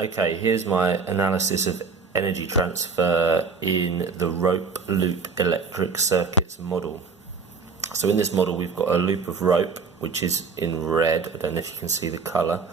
Okay, here's my analysis of energy transfer in the rope loop electric circuits model. So in this model we've got a loop of rope which is in red. I don't know if you can see the colour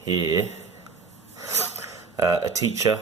here. A teacher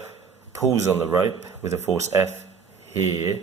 pulls on the rope with a force F here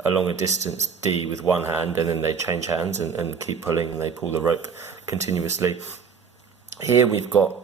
along a distance D with one hand, and then they change hands and keep pulling, and they pull the rope continuously. Here we've got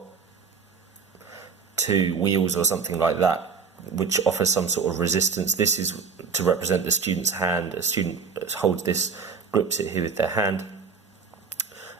two wheels or something like that, which offers some sort of resistance. This is to represent the student's hand. A student holds this, grips it here with their hand,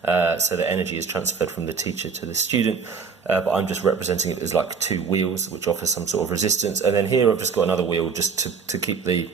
so the energy is transferred from the teacher to the student. But I'm just representing it as like two wheels, which offers some sort of resistance. And then here I've just got another wheel just to keep the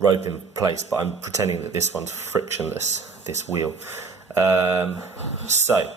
rope in place, but I'm pretending that this one's frictionless, this wheel. So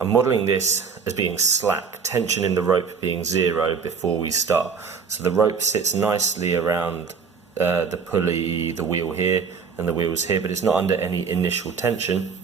I'm modelling this as being slack, tension in the rope being 0 before we start. So the rope sits nicely around the pulley, the wheel here, and the wheels here, but it's not under any initial tension.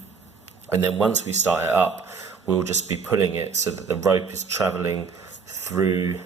And then once we start it up, we'll just be pulling it so that the rope is travelling through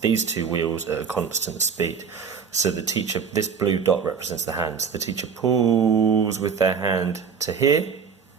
these two wheels at a constant speed. So the teacher, this blue dot represents the hand. So the teacher pulls with their hand to here,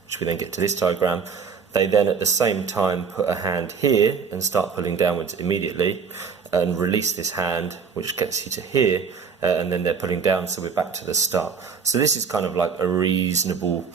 which we then get to this diagram. They then at the same time put a hand here and start pulling downwards immediately and release this hand, which gets you to here, and then they're pulling down, so we're back to the start. So this is kind of like a reasonable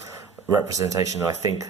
representation, I think,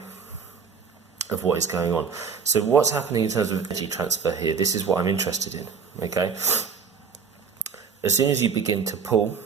of what is going on. So what's happening in terms of energy transfer here? This is what I'm interested in, okay? As soon as you begin to pull,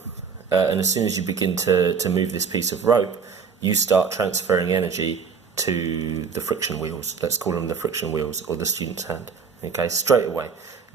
and as soon as you begin to move this piece of rope, you start transferring energy to the friction wheels. Let's call them the friction wheels, or the student's hand, okay? Straight away,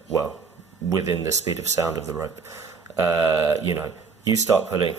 well, within the speed of sound of the rope. You start pulling,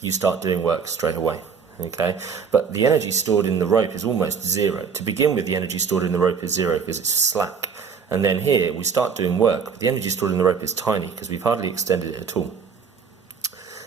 you start doing work straight away. Okay, but the energy stored in the rope is almost 0. To begin with, the energy stored in the rope is 0 because it's slack. And then here, we start doing work, but the energy stored in the rope is tiny because we've hardly extended it at all.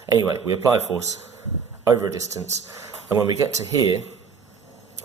Anyway, we apply force over a distance, and when we get to here,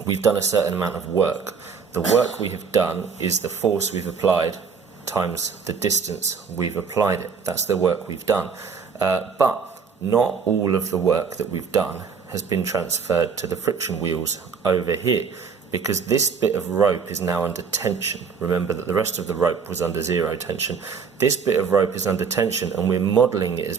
we've done a certain amount of work. The work we have done is the force we've applied times the distance we've applied it. That's the work we've done. But not all of the work that we've done has been transferred to the friction wheels over here, because this bit of rope is now under tension. Remember that the rest of the rope was under 0 tension. This bit of rope is under tension, and we're modelling it as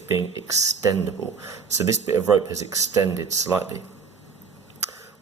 being extendable. So this bit of rope has extended slightly.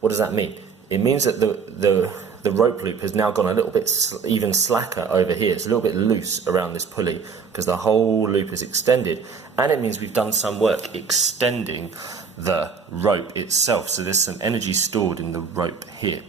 What does that mean? It means that the rope loop has now gone a little bit even slacker over here. It's a little bit loose around this pulley because the whole loop is extended, and it means we've done some work extending the rope itself. So there's some energy stored in the rope here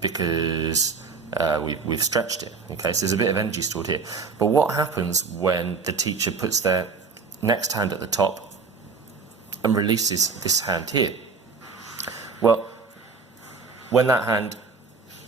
because we've stretched it. Okay, so there's a bit of energy stored here. But what happens when the teacher puts their next hand at the top and releases this hand here? Well, when that hand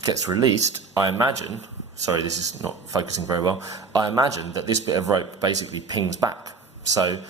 gets released, I imagine, sorry, this is not focusing very well, I imagine that this bit of rope basically pings back. So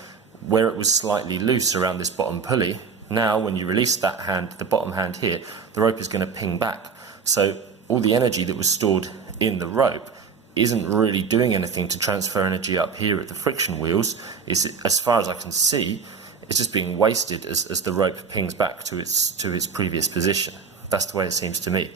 where it was slightly loose around this bottom pulley, now when you release that hand, the bottom hand here, the rope is going to ping back. So all the energy that was stored in the rope isn't really doing anything to transfer energy up here at the friction wheels. As far as I can see, it's just being wasted as the rope pings back to its previous position. That's the way it seems to me.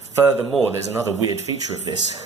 Furthermore, there's another weird feature of this,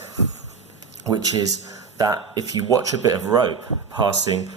which is that if you watch a bit of rope passing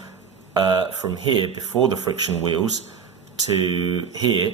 from here before the friction wheels to here,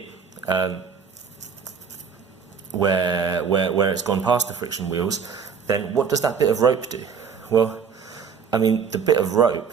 where it's gone past the friction wheels, then what does that bit of rope do? Well, I mean, the bit of rope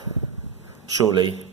surely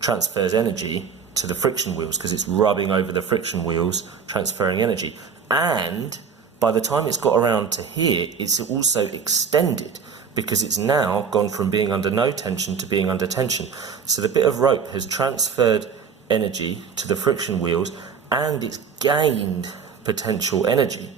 transfers energy to the friction wheels because it's rubbing over the friction wheels, transferring energy. And by the time it's got around to here, it's also extended because it's now gone from being under no tension to being under tension. So the bit of rope has transferred energy to the friction wheels, and it's gained potential energy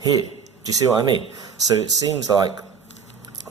here. Do you see what I mean? So it seems like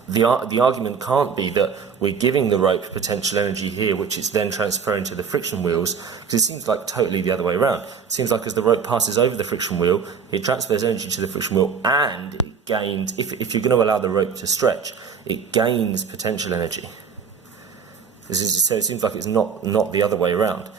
the argument can't be that we're giving the rope potential energy here, which it's then transferring to the friction wheels, because it seems like totally the other way around. It seems like as the rope passes over the friction wheel, it transfers energy to the friction wheel, and it gains, if you're going to allow the rope to stretch, it gains potential energy. So it seems like it's not the other way around.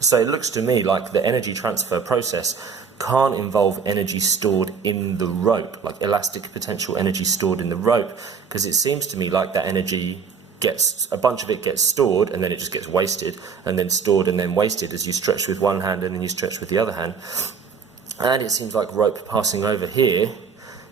So it looks to me like the energy transfer process can't involve energy stored in the rope, like elastic potential energy stored in the rope, because it seems to me like that energy a bunch of it gets stored and then it just gets wasted, and then stored and then wasted as you stretch with one hand and then you stretch with the other hand. And it seems like rope passing over here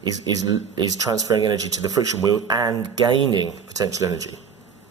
is transferring energy to the friction wheel and gaining potential energy.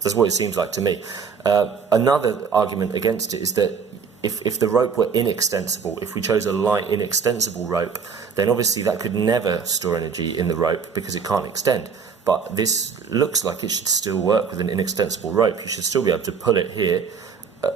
That's what it seems like to me. Another argument against it is that if the rope were inextensible, if we chose a light inextensible rope, then obviously that could never store energy in the rope because it can't extend. But this looks like it should still work with an inextensible rope. You should still be able to pull it here.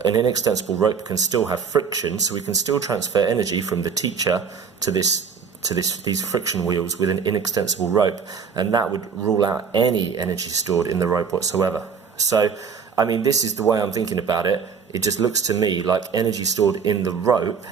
An inextensible rope can still have friction, so we can still transfer energy from the teacher to these friction wheels with an inextensible rope, and that would rule out any energy stored in the rope whatsoever. So, I mean, this is the way I'm thinking about it. It just looks to me like energy stored in the rope,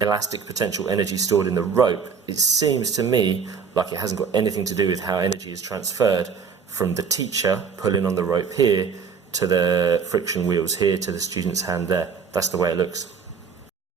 elastic potential energy stored in the rope, it seems to me like it hasn't got anything to do with how energy is transferred from the teacher pulling on the rope here to the friction wheels here to the student's hand there. That's the way it looks.